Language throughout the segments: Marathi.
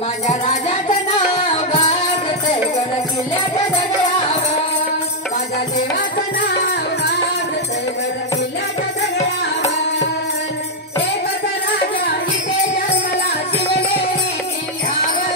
माझ्या राजाचं नाव गाजतंय गड किल्ल्याच्या दगडावर, माझ्या देवाचं नाव गाजतंय गड किल्ल्याच्या दगडावर. एकच राजा इथे जन्मला शिवनेरी किल्ल्यावर,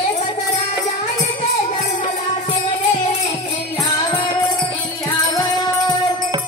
एकच राजा इथे जन्मला शिवनेरी किल्ल्यावर.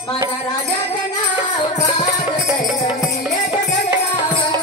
माझ्या राजाचं नाव गाजतंय गड किल्ल्याच्या दगडावर,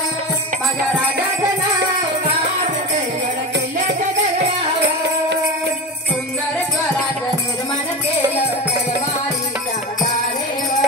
माझ्या राजाचं नाव निर्माण केलं तलवारीच्या धारेवर,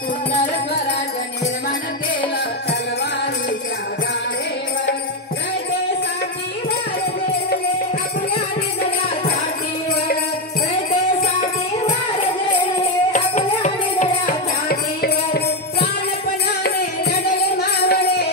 सुंदर स्वराज निर्माण केलं तलवारीच्या धारेवर. रयतेसाठी वारलेले आपल्या निधड्यासाठीवर, रयतेसाठी वारलेले आपल्या निधड्यासाठीवर. प्राणपणाने लढले मावळे,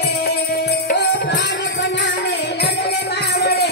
ओ प्राणपणाने लढले मावळे.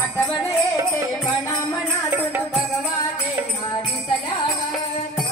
आठवण येते मना मनातून भगवाने दिसल्यावर,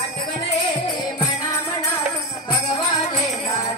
आठवण येते मना मनातून भगवाने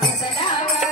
दिसल्यावर.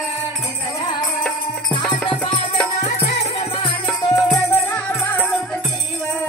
सात पादना धर्म मानितो गगना माणूस जीवन,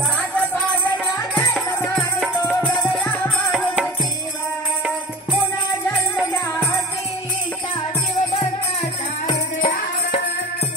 सात पादना धर्म मानितो गगना माणूस जीवन. पुन्हा जन्मला असीच्या शिवभक्ताच्या हृदयावर,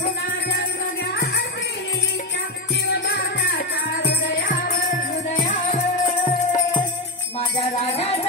पुन्हा जन्मला माझ्या राजा